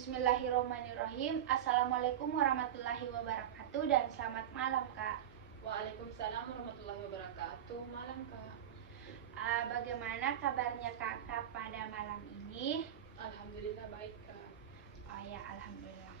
Bismillahirrahmanirrahim. Assalamualaikum warahmatullahi wabarakatuh dan selamat malam Kak. Waalaikumsalam warahmatullahi wabarakatuh. Malam Kak. Bagaimana kabarnya Kakak pada malam ini? Alhamdulillah baik Kak. Oh ya, alhamdulillah.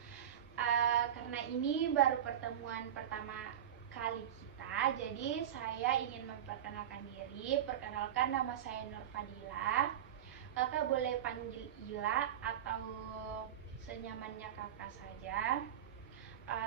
Karena ini baru pertemuan pertama kali kita, jadi saya ingin memperkenalkan diri. Perkenalkan, nama saya Nur Fadila. Kakak boleh panggil Ila atau senyamannya kakak saja.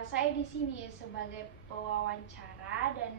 Saya di sini sebagai pewawancara dan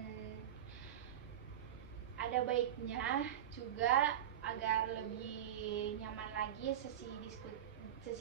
ada baiknya juga agar lebih nyaman lagi sesi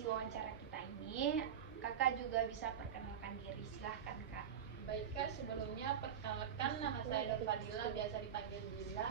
wawancara kita ini. Kakak juga bisa perkenalkan diri, silahkan Kak. Baik Kak, sebelumnya perkenalkan nama saya Nur Fadila, biasa dipanggil Dila.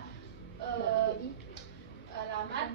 Alamat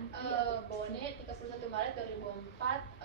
Bone 31 Maret 2004.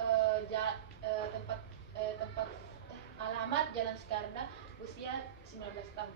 Tempat alamat Jalan Sekarda, usia 19 tahun.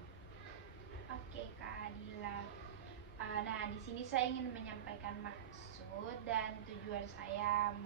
Oke Kak Adila. Nah, di sini saya ingin menyampaikan maksud dan tujuan saya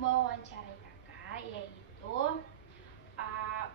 mewawancarai kakak, yaitu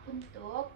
untuk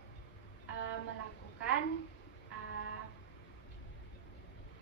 melakukan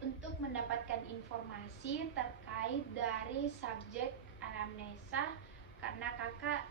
untuk mendapatkan informasi terkait dari subjek anamnesa, karena kakak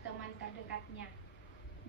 teman terdekatnya.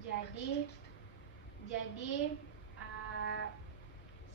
Jadi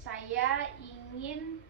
saya ingin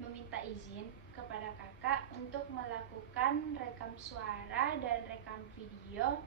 meminta izin kepada kakak untuk melakukan rekam suara dan rekam video.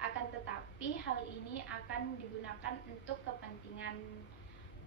Akan tetapi hal ini akan digunakan untuk kepentingan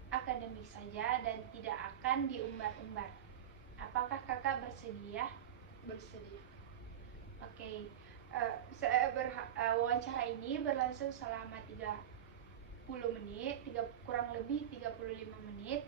akademik saja dan tidak akan diumbar-umbar. Apakah kakak bersedia? Bersedia. Oke. Wawancara ini berlangsung selama 30 menit, kurang lebih 35 menit.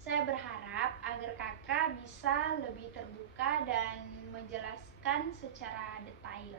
Saya berharap agar kakak bisa lebih terbuka dan menjelaskan secara detail.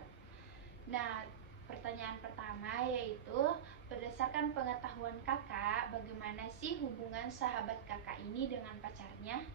Nah, pertanyaan pertama yaitu, berdasarkan pengetahuan kakak, bagaimana sih hubungan sahabat kakak ini dengan pacarnya?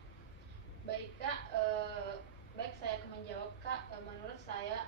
Baik Kak, baik saya akan menjawab Kak. Menurut saya,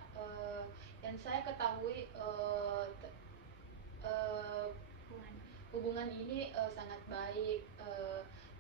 yang saya ketahui, hubungan ini sangat baik,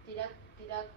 tidak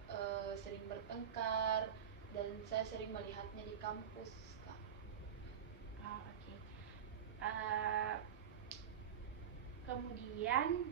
sering bertengkar, dan saya sering melihatnya di kampus Kak. Oke. Kemudian,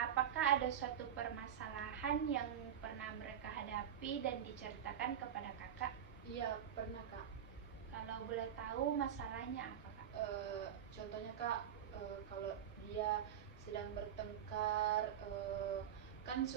apakah ada suatu permasalahan yang pernah mereka hadapi dan diceritakan kepada kakak? Iya, pernah Kak. Kalau boleh tahu masalahnya apa Kak? Contohnya Kak, kalau dia sedang bertengkar, kan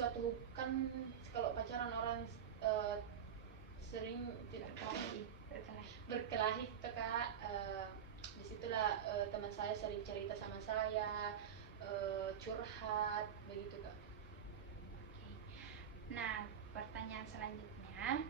kalau pacaran orang sering tidak berkelahi tuh Kak. Disitulah teman saya sering cerita sama saya, curhat begitu Kak. Nah, pertanyaan selanjutnya,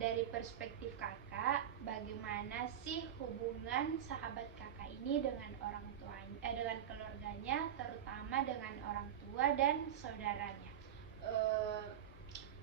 dari perspektif kakak, bagaimana sih hubungan sahabat kakak ini dengan orang tuanya, dengan keluarganya, terutama dengan orang tua dan saudaranya?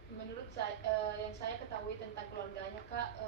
Menurut saya, yang saya ketahui tentang keluarganya Kak,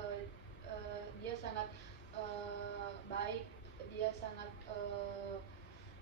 dia sangat baik, dia sangat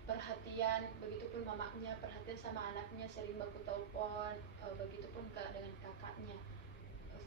perhatian, begitupun mamanya perhatian sama anaknya, sering baku telepon, begitupun Kak dengan kakaknya,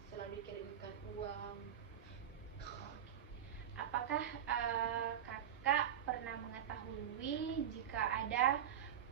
selalu dikirimkan uang. Apakah kakak pernah mengetahui jika ada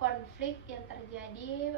konflik yang terjadi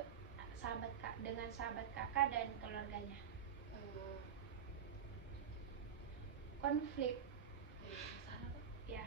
dengan sahabat kakak dan keluarganya? Konflik? Ya.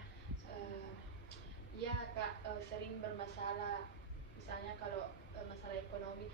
Iya Kak, sering bermasalah. Misalnya kalau masalah ekonomi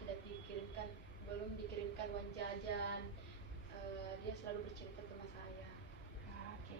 belum dikirimkan uang jajan, dia selalu bercerita sama saya. Oke.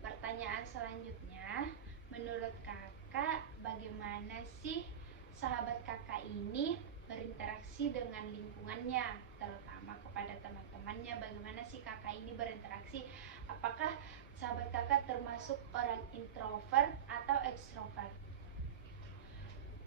Pertanyaan selanjutnya, menurut kakak bagaimana sih sahabat kakak ini berinteraksi dengan lingkungannya, terutama kepada teman-temannya? Bagaimana sih kakak ini berinteraksi? Apakah sahabat kakak termasuk orang introvert atau ekstrovert?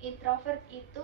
Introvert itu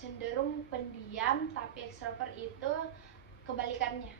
cenderung pendiam, tapi ekstrovert itu kebalikannya.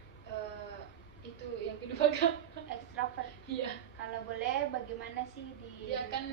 Itu yang kedua kak. Ekstrovert. Iya. Kalau boleh bagaimana sih di Dia kan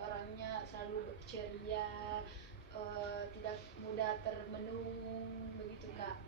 orangnya selalu ceria, tidak mudah termenung begitu kak.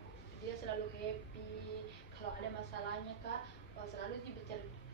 Dia selalu happy. Kalau ada masalahnya kak,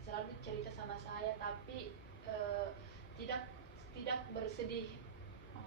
selalu cerita sama saya, tapi tidak tidak bersedih.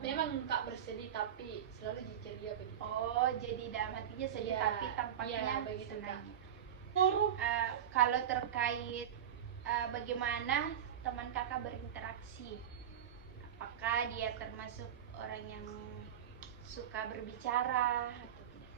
Memang kak bersedih, tapi selalu ceria begitu. Oh, jadi dalam hatinya sedih Iya, tapi tampaknya iya, begitu, senang. Kak. Kalau terkait bagaimana teman kakak berinteraksi, apakah dia termasuk orang yang suka berbicara atau tidak?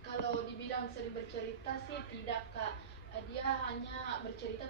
Kalau dibilang sering bercerita sih tidak kak. Dia hanya bercerita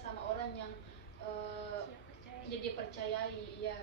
sama orang yang Siap percaya. jadi percayai, ya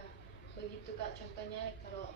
begitu kak. Contohnya kalau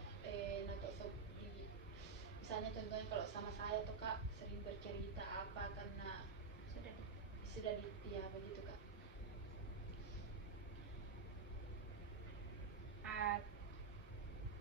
misalnya contohnya kalau sama saya tuh kak sering bercerita apa karena ya begitu kak.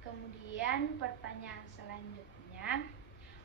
Kemudian pertanyaan selanjutnya,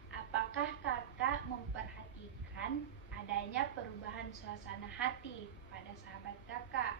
apakah kakak memperhatikan adanya perubahan suasana hati pada sahabat kakak?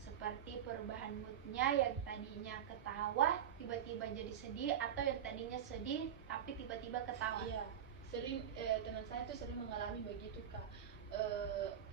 Seperti perubahan moodnya yang tadinya ketawa tiba-tiba jadi sedih, atau yang tadinya sedih tapi tiba-tiba ketawa. Iya, sering teman saya tuh sering mengalami begitu kak.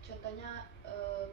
Contohnya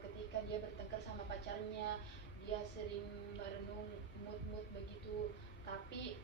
ketika dia bertengkar sama pacarnya, dia sering merenung mood begitu. Tapi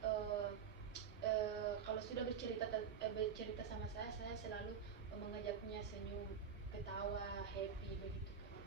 kalau sudah bercerita sama saya selalu mengajaknya senyum, ketawa, happy begitu kak.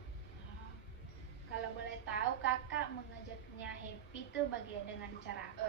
Kalau boleh tahu kakak mengajaknya happy tuh bagian dengan cara apa?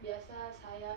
Biasa saya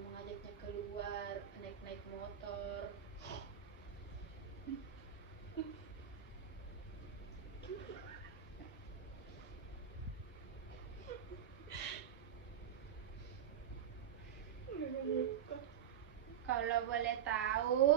mengajaknya keluar, naik motor. Kalau boleh tahu,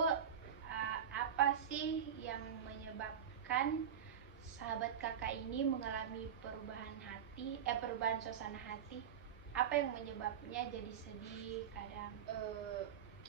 apa sih yang menyebabkan sahabat kakak ini mengalami perubahan suasana hati? Apa yang menyebabnya jadi sedih kadang?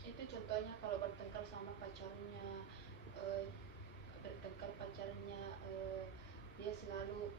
Itu contohnya kalau bertengkar sama pacarnya, dia selalu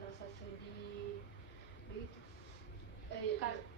merasa sedih begitu. Kal-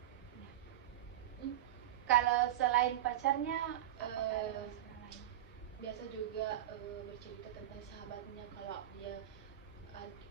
Kalau selain pacarnya, apakah ada Eh, masalah lain? biasa juga bercerita tentang sahabatnya.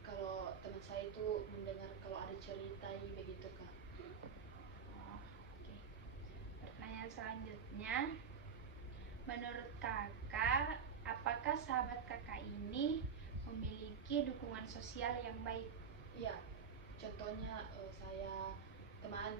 Kalau teman saya itu mendengar kalau ada cerita begitu kak. Oh, oke. Pertanyaan selanjutnya, menurut kakak, apakah sahabat kakak ini memiliki dukungan sosial yang baik? Iya, contohnya saya teman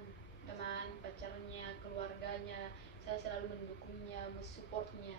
pacarnya, keluarganya, saya selalu mendukungnya, mensupportnya.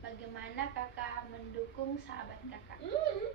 Bagaimana kakak mendukung sahabat kakak?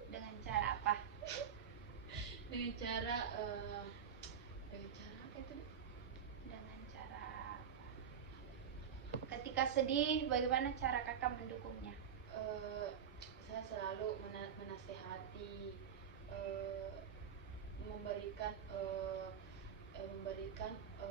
Dengan cara apa? Dengan cara apa itu? Dengan cara apa? Ketika sedih, bagaimana cara kakak mendukungnya? Saya selalu menasehati, eh, memberikan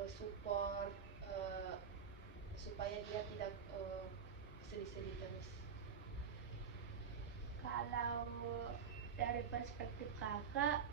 support, supaya dia tidak sedih-sedih terus. Kalau dari perspektif kakak,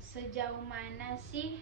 sejauh mana sih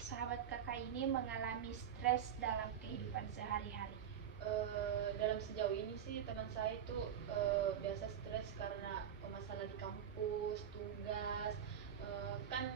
sahabat kakak ini mengalami stres dalam kehidupan sehari-hari? Dalam sejauh ini sih teman saya itu biasa stres karena masalah di kampus, tugas. Kan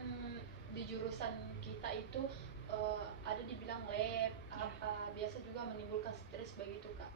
di jurusan kita itu ada dibilang lab apa, biasa juga menimbulkan stres begitu kak.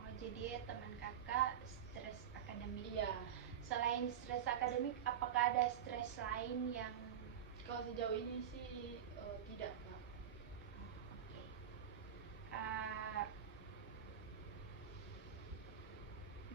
Oh, jadi teman kakak stres akademik. Iya. Selain stres akademik, apakah ada stres lain yang... Kalau sejauh ini sih tidak kak. Oke. Uh,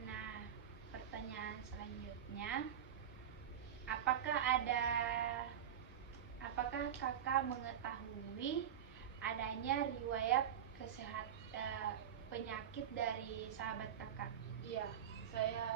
nah, pertanyaan selanjutnya, apakah kakak mengetahui adanya riwayat penyakit dari sahabat kakak? Iya, saya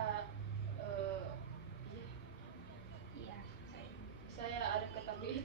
iya, Iya, saya ada ketahui.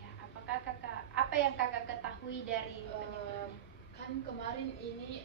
ya. Apakah kakak apa yang kakak ketahui dari penyakit ini? Kan kemarin ini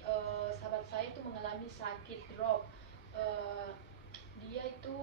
sahabat saya itu mengalami sakit drop. Dia itu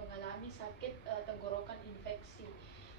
mengalami sakit tenggorokan infeksi,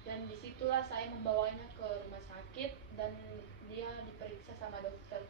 dan disitulah saya membawanya ke rumah sakit dan dia diperiksa sama dokter,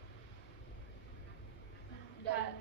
dan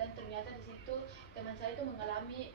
dan ternyata di situ teman saya itu mengalami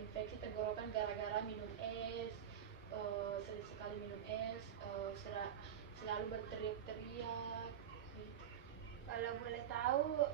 infeksi tenggorokan gara-gara minum es, sering sekali minum es, selalu berteriak-teriak gitu. Kalau boleh tahu,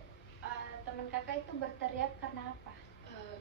teman kakak itu berteriak karena apa? Eh,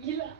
Gila,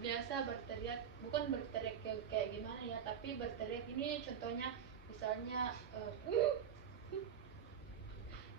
biasa berteriak, bukan berteriak kayak gimana ya, tapi berteriak ini contohnya misalnya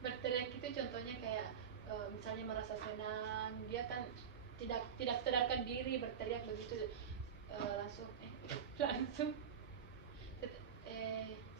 berteriak itu contohnya kayak misalnya merasa senang, dia kan tidak sadarkan diri berteriak begitu, langsung langsung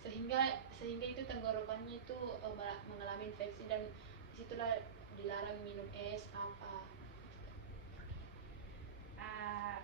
sehingga sehingga itu tenggorokannya itu mengalami infeksi, dan disitulah dilarang minum es apa. Uh,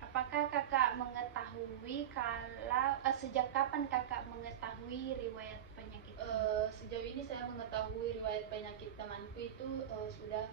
apakah kakak mengetahui kalau sejak kapan kakak mengetahui riwayat penyakit ini? Sejauh ini saya mengetahui riwayat penyakit temanku itu sudah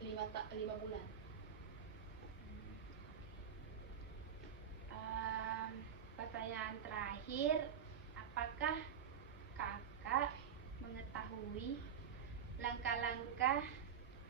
5 bulan. Pertanyaan terakhir, apakah kakak mengetahui langkah-langkah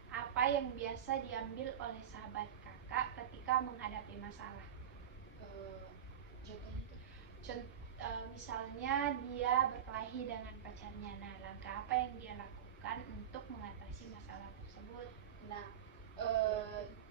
apa yang biasa diambil oleh sahabat kakak ketika menghadapi masalah? Contohnya itu Misalnya dia berkelahi dengan pacarnya, nah langkah apa yang dia lakukan untuk mengatasi masalah tersebut? Nah,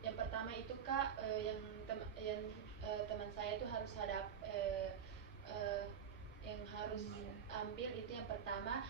yang pertama itu Kak, yang teman saya itu harus yang harus ambil itu yang pertama,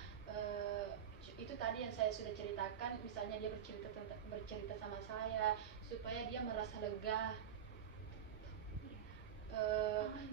itu tadi yang saya sudah ceritakan, misalnya dia bercerita sama saya supaya dia merasa lega.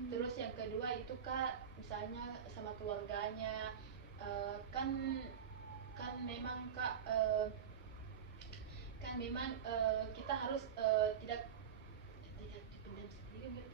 Terus yang kedua itu Kak, misalnya sama keluarganya, kan memang Kak, kan memang kita harus tidak dipendam sendiri,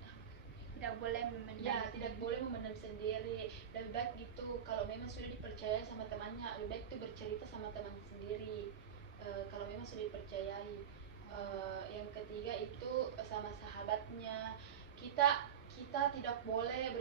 Tidak boleh memendam. ya tidak boleh memendam sendiri, lebih baik gitu kalau memang sudah dipercaya sama temannya, lebih baik itu bercerita sama teman sendiri, kalau memang sudah dipercayai. Yang ketiga itu sama sahabatnya, kita kita tidak boleh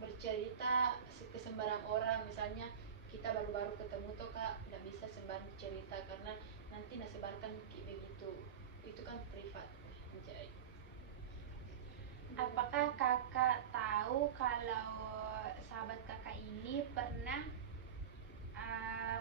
bercerita ke sembarang orang, misalnya kita baru-baru ketemu tuh Kak, tidak bisa sembarang cerita karena nanti nasebarkan begitu, itu kan privat. Anjay. Apakah kakak tahu kalau sahabat kakak ini pernah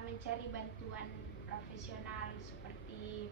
mencari bantuan profesional seperti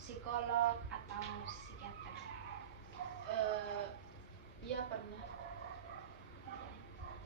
psikolog atau psikiater? Iya pernah.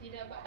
Tidak Pak.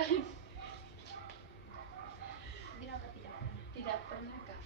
Kenapa tidak pernah? Tidak pernah Kak.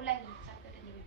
Ulangi, satu dan dua.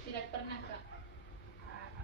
Tidak pernah Kak.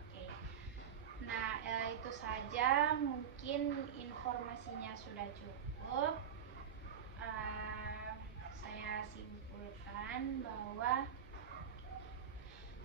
Oke. Nah, itu saja, mungkin informasinya sudah cukup. Saya simpulkan bahwa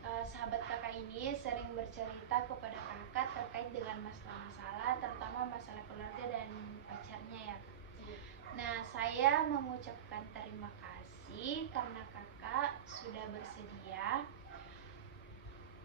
sahabat kakak ini sering bercerita kepada kakak terkait dengan masalah-masalah, terutama masalah keluarga dan pacarnya ya Kak. Iya. Nah, saya mengucapkan terima kasih karena kakak sudah bersedia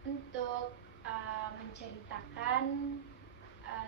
untuk menceritakan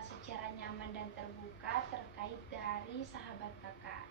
secara nyaman dan terbuka terkait dari sahabat kakak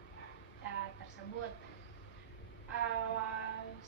tersebut.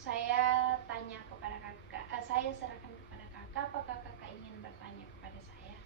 Saya tanya kepada kakak, saya serahkan kepada kakak, apakah kakak ingin bertanya kepada saya?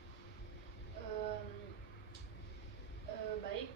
Baik,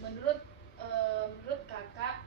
menurut kakak,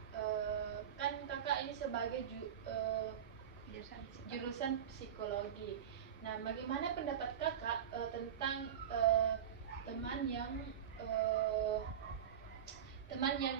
kan kakak ini sebagai jurusan psikologi. Nah, bagaimana pendapat kakak tentang teman yang uh, teman yang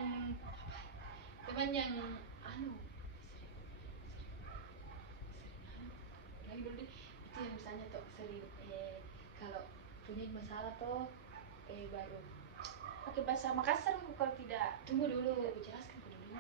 teman yang anu lagi dulu deh, itu yang misalnya tuh sering kalau punya masalah tuh baru Pakai bahasa Makassar kalau tidak? tunggu dulu, aku jelaskan dulu.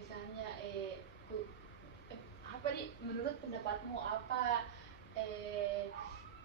Misalnya Jadi menurut pendapatmu apa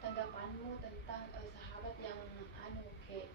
tanggapanmu tentang sahabat yang anu kayak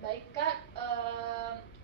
baik kak,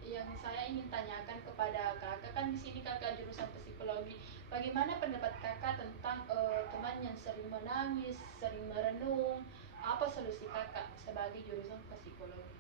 yang saya ingin tanyakan kepada kakak, kan di sini kakak jurusan psikologi. Bagaimana pendapat kakak tentang teman yang sering menangis, sering merenung? Apa solusi kakak sebagai jurusan psikologi?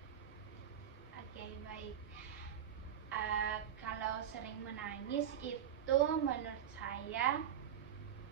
Oke, baik. Kalau sering menangis itu menurut saya,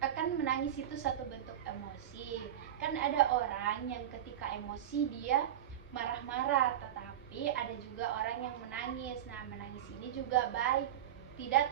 kan menangis itu satu bentuk emosi. Kan ada orang yang ketika emosi dia marah-marah, tetapi ada juga orang yang menangis. Nah, menangis ini juga baik, tidak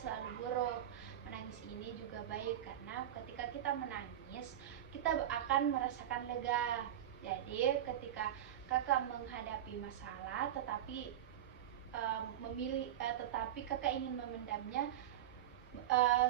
selalu buruk. Menangis ini juga baik karena ketika kita menangis, kita akan merasakan lega. Jadi ketika kakak menghadapi masalah tetapi tetapi kakak ingin memendamnya,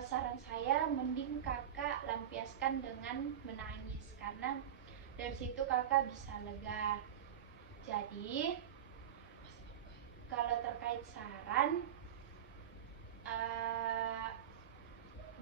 saran saya mending kakak lampiaskan dengan menangis, karena dari situ kakak bisa lega. Jadi kalau terkait saran,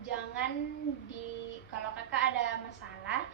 jangan kalau kakak ada masalah,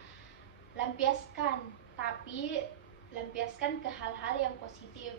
lampiaskan, tapi lampiaskan ke hal-hal yang positif.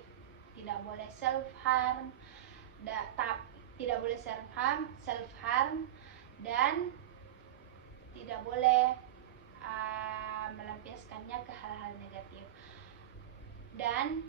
Tidak boleh self harm, tidak boleh self harm dan tidak boleh melampiaskannya ke hal-hal negatif. Dan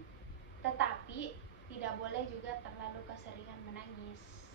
tetapi tidak boleh juga terlalu keseringan menangis.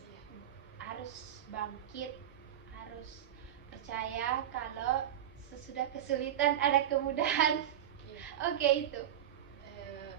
Harus bangkit, harus percaya kalau sesudah kesulitan ada kemudahan. Oke, itu.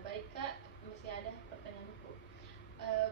Baik kak, masih ada pertanyaanku.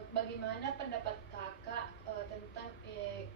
Bagaimana pendapat kakak tentang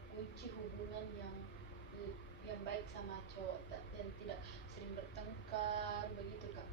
kunci hubungan yang baik sama cowok dan tidak sering bertengkar begitu kak?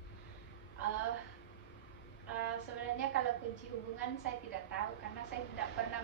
Sebenarnya kalau kunci hubungan saya tidak tahu karena saya tidak pernah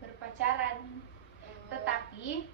berpacaran. Tetapi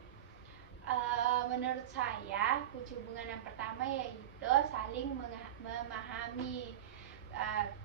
menurut saya kunci hubungan yang pertama yaitu saling memahami.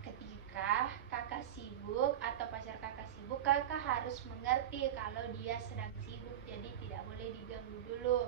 Ketika kakak sibuk atau pacar kakak sibuk, kakak harus mengerti kalau dia sedang sibuk, jadi tidak boleh diganggu dulu.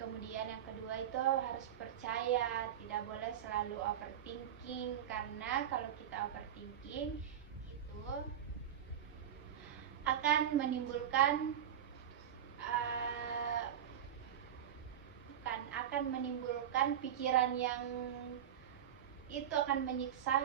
Kemudian yang kedua itu harus percaya, tidak boleh selalu overthinking, karena kalau kita overthinking itu akan menimbulkan pikiran yang itu akan menyiksa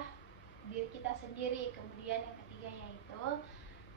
diri kita sendiri. Kemudian yang ketiga yaitu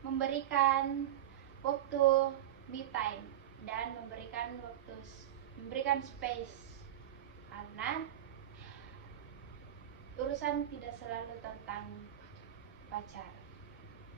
memberikan waktu me time dan memberikan space, karena urusan tidak selalu tentang pacar.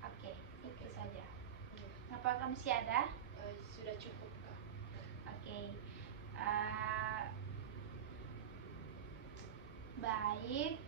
Oke, itu saja. Apakah masih ada? Sudah cukup kak. Oke. Baik,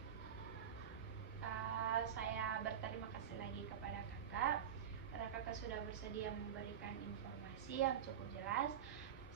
saya berterima kasih lagi kepada kakak karena kakak sudah bersedia memberikan informasi yang cukup jelas.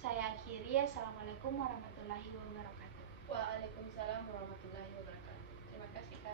Saya akhiri. Assalamualaikum warahmatullahi wabarakatuh. Waalaikumsalam warahmatullahi wabarakatuh. Terima kasih kak.